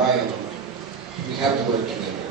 bayan. We have to work together.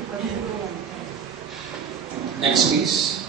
Next, please.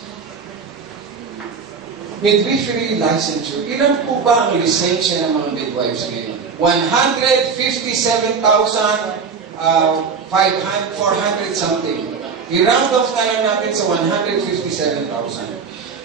Midwifery licensure. Ilan po ba ang lisensya ng mga midwives ngayon? 157,400 something. I-round off na lang natin sa 157,000.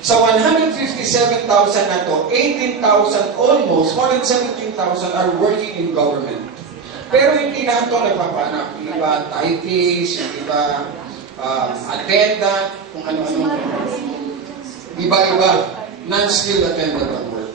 Sa 157,000 na to, 18,000 almost, more than 17,000 are working in government. Pero hindi lahat ito nagpapanak. Yung iba, typist, yung iba, attendant, kung ano-ano. Iba-iba, non-skilled attendant at work.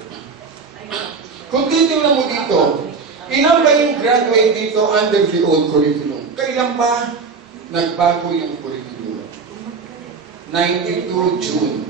Kung titingnan mo dito, ilan ba yung graduate dito under the old curriculum? Kailan ba nagbago yung curriculum? 92 June.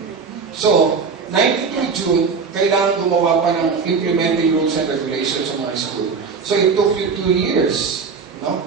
So, 92 June, kailangan gumawa pa ng implementing rules and regulations sa mga school. So, it took you 2 years, no?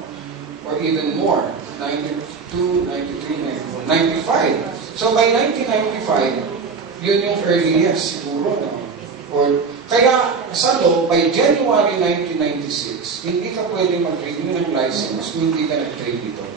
Or even more. 92, 93, 94, 95. So, by 1995, yun yung early years siguro, no? Or, kaya sa law, by January 1996, hindi ka pwedeng mag-renew ng license kung hindi ka nag-train dito.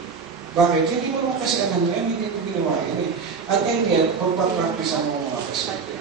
Bakit? Hindi mo naman kasi alam yan, hindi ito ginawa yan eh. At yet, pagpapractice ang mga facility.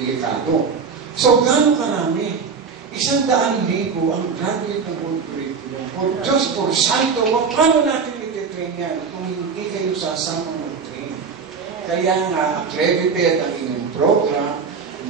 Delikado. So, gano'ng karami? 100,000 ang graduate ng old curriculum. For just for santo, paano natin ititrain yan kung hindi kayo sasama mag-train? Kaya nga, accredited ang inyong program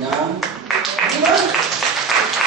ng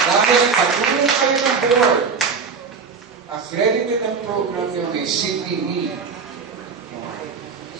dahil patuloy kayo ng board. Accredited ang program nyo may CPE.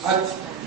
At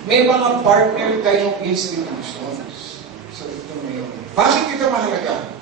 may mga partner kayong institutions. So ito ngayon. Bakit ito mahalaga?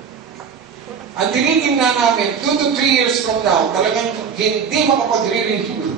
Ang tinigin na namin, 2 to 3 years from now, talagang hindi makapag-re-renew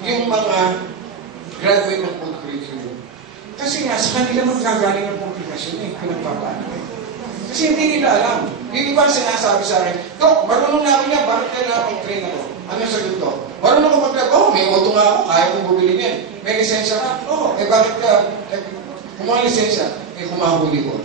yung mga graduate ng old curriculum. Kasi nga, sa kanila magkagaling ang komplikasyon eh, pinagpapaano eh. Kasi hindi nila alam. Yung iba sinasabi sa akin, Dok, marunong na ako niya, bakit kailangan mag-train ako? Ano sagot ko? Marunong ako mag-train? Oh, may auto nga ako, kaya kong bumili niyan. May lisensya ka? Oo, bakit ka? Kung mga lisensya, kumahuli ko.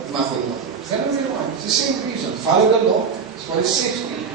At mahuli ko. Ganun din naman. It's the same reason. Follow the law. It's for safety.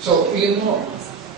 So, yun mo.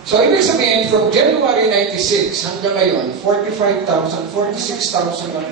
So, ibig sabihin, from January 96 hanggang ngayon, 45,000, 46,000 lang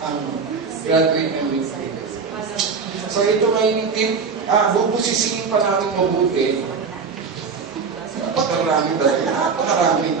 ang graduate ng midwifery. So, ito ngayon, bubusisiin pa namin mabuti. Napakarami talaga. Napakarami.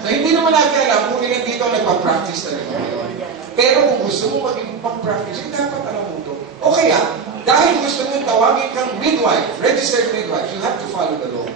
So, hindi naman natin alam kung ilan dito nagpa-practice talaga ngayon. Pero kung gusto mo maging pang-practice, dapat alam mo ito. O kaya, dahil gusto mo tawagin kang midwife, registered midwife, you have to follow the law.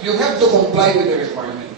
You have to comply with the requirement.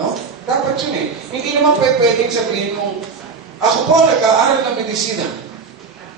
No? Dapat yun eh. Hindi naman pwedeng sabihin mong, ako po nag-aaral ng medisina.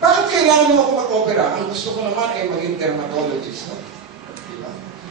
Bakit kailangan mo ako mag-opera? Ang gusto ko naman ay maging dermatologist. No? Diba?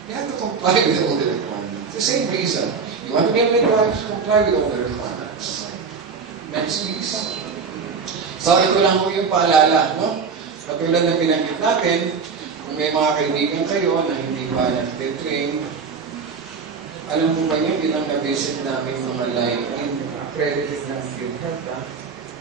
You have to comply with all the requirements. The same reason. You want to be a midwife, comply with all the requirements. Next, please. So, ito lang po yung paalala. No? Katulad na pinanggit natin, kung may mga kaibigan kayo na hindi pa nag-train, alam mo ba niyo, bilang na-visit namin mga line-in accredited ng PhilHealth,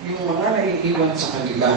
yung mga naiiwan sa kanila.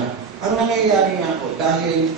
Ang nangyayari nga po, dahil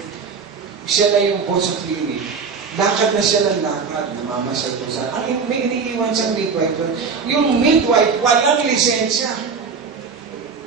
siya na yung boss sa clinic, lakad na siya ng lakad, namamasal ko sa... Ang may iniiwan sa midwife, yung midwife, walang lisensya.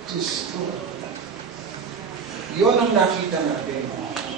Diyos ko. Yun ang nakita natin.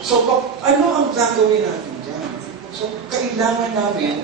So, ano ang gagawin natin dyan? So, kailangan namin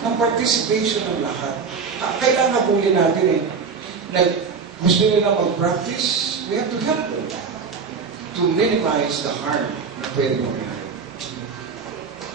ng participation ng lahat. Kailangan habulin natin eh. Gusto nila mag-practice, we have to help them to minimize the harm na pwede mangyari.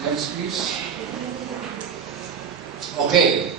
Next, please. Okay.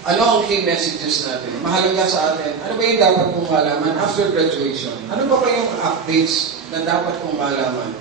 Ano ang key messages natin? Mahalaga sa atin. Ano ba yung dapat kong malaman after graduation? Ano ba yung updates na dapat kong malaman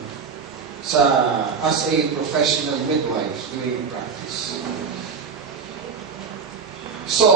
as a professional midwife during practice? So,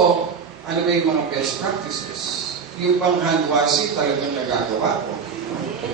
ano ba yung mga best practices? Yung pang hand washing talagang nagagawa ko. Okay.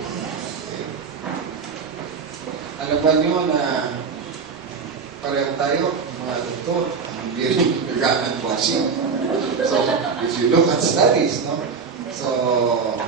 Alam ba nyo na pareho tayo, mga doktor, hindi rin nag-hand washing. So, if you look at studies, no? So,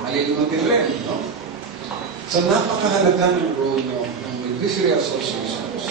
malilimutin rin, no? So, napakahalaga ng role ng midwifery associations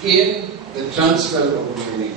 in the transfer of learning.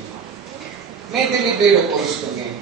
May deliverables kami.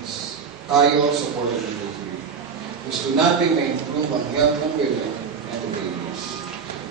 Tayo, supported and delivery. Gusto natin na-improve ang health ng women and the babies.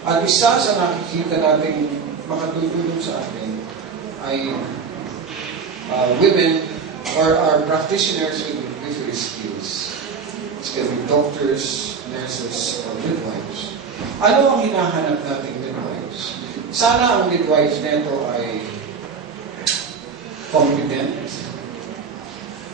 At isa sa nakikita natin makatutulong sa atin ay women or our practitioners with midwifery skills. It's going to be doctors, nurses, or midwives. Ano ang hinahanap nating midwives? Sana ang midwives nito ay competent.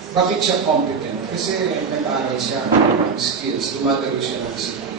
Bakit siya competent? Kasi nag-aaral siya ng skills, dumadalo siya ng skills.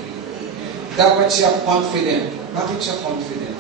Dapat siya confident. Bakit siya confident?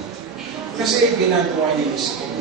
Kasi ginagawa niya yung skill.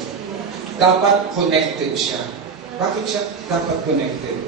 Dapat connected siya. Bakit siya dapat connected?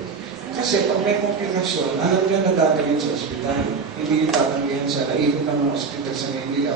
Kasi pag may komplikasyon, alam niya na dadalhin sa ospital. Hindi yung tatanggihan siya. Naibot ng mga ospital sa Maynila.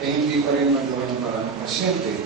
Hindi pa rin magawa ng parang ng pasyente.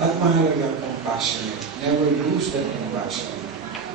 At mahalaga compassionate. Never lose that compassion.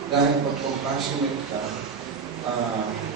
Dahil pag compassionate ka,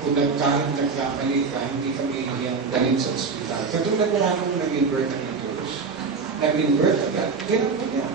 kung kahit nagkamali ka, hindi ka mahihiyang dalhin sa ospital. Katulad na nung nag-invert ang uterus. Nag-invert agad, ganun po niya.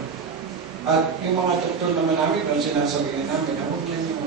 At yung mga doktor naman namin doon, sinasabihin namin, huwag niya yung,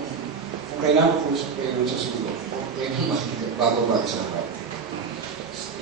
kung kailangan po kayo sa sulok, okay naman, bababa sa harap.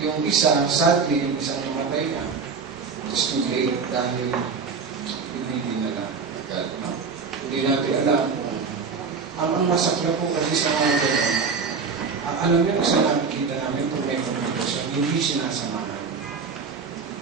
Yung isa, sadly, yung isang namatay na, it's too late dahil hindi na lang agad. No? Hindi natin alam kung ang masakla po kasi sa mga ganun, alam niyo sa nakikita namin kung may komplikasyon, hindi sinasamahan.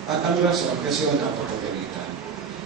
At ang rason, kasi wala napapagalitan.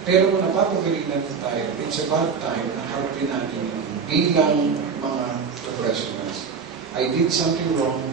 Pero kung napapagalitan po tayo, it's about time na harapin natin yung bilang mga professionals. I did something wrong.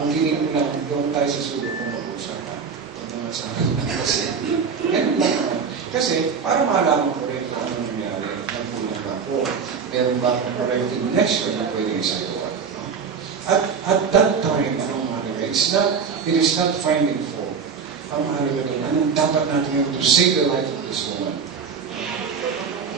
Ang ginig ko lang, doon tayo sa sulok kung mag-usapan. Huwag naman sa akin na kasi. Ganun lang naman. Kasi, para malaman ko rin kung ano nangyari, nagpulang ba ako. Meron ba akong corrective measure na pwede isagawa? No? At that time, anong mahalaga? It is not finding fault. Ang mahalaga doon, anong dapat natin yung to save the life of this woman?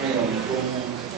Ngayon, kung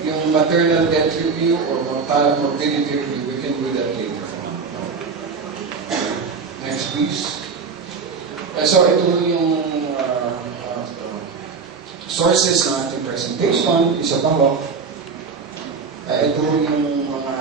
yung maternal death review or morbidity review, we can do that later on. No? Next, please. So, ito yung sources ng ating presentation. Isa pa ho. Ito yung mga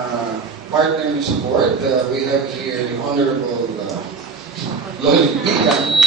partner sa board. We have here the Honorable Lloyd Bigan.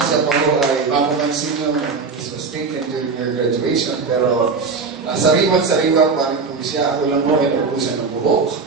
Siya pa ho ay mapapansin nyo, this was taken during your graduation, pero sariwat-sariwa pa rin po siya. Ako lang mo ay nabusan ng buhok.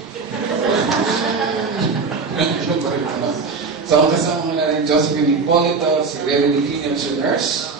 So, ang kasama na rin Josephine Hippolito, si Reverend Kinian Nurse,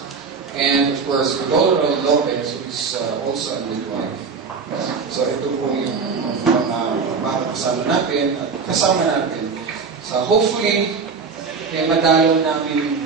and of course, Rodolfo Lopez, who is also a midwife. So, ito po yung mga kasama natin at kasama natin. So, hopefully, madalo namin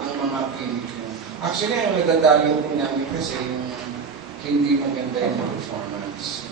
ang mga clinic. Actually, ang nadadalo po namin kasi yung hindi maganda yung performance.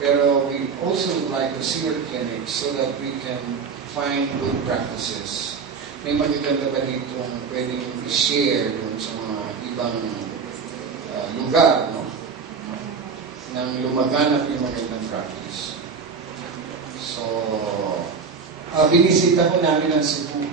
Pero we also would like to see your clinic so that we can find good practices. May magaganda ba dito ang pwedeng i-share dun sa mga ibang lugar, no? Nang lumaganap yung magandang practice. So, binisita ko namin ang Cebu.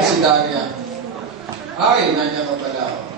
Si Daria. Ay, nanya ka pala.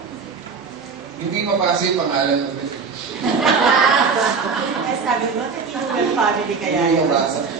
Hindi mapasa yung pangalan mo. Sabi mo, Kinugan family kaya yun.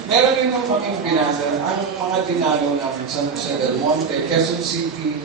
Meron din yung mga binasa. Ang mga dinalo namin sa Del Monte, Quezon City,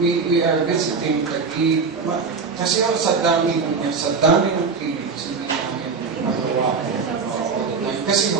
we are visiting Taguig. Kasi sa dami ng clinics, hindi namin magawa. Kasi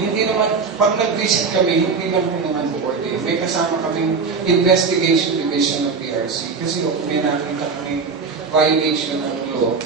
hindi naman, pag nag-visit kami, hindi lang po naman coordinate. May kasama kaming investigation division ng PRC. Kasi kung may nakita kami violation ng law,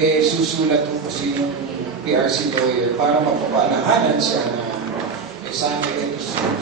susulat po kasi yung PRC lawyer para mapapalahanan siya na sana ito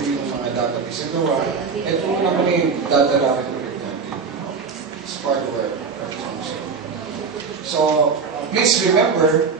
yung mga dapat isagawa. Ito naman yung dadala rin ulit natin. It's part of our function. So, please remember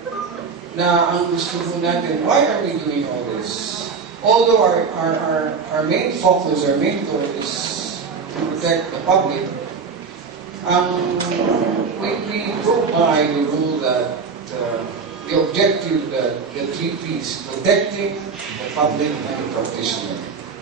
na ang gusto po natin, why are we doing all this? Although our main focus, our main goal is to protect the public, we go by the rule that the objective that the three P's, protecting the public and the practitioner.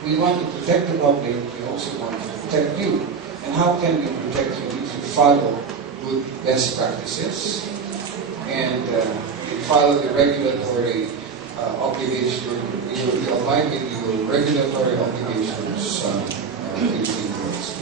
we want to protect the public, we also want to protect you. And how can we protect you if you follow good best practices and you follow the regulatory obligation, you abide with your regulatory obligations Philippine courts.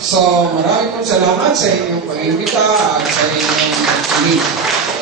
So, maraming pong salamat sa inyong pag-imbita at sa inyong pag-inig.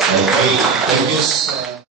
Okay, thank you.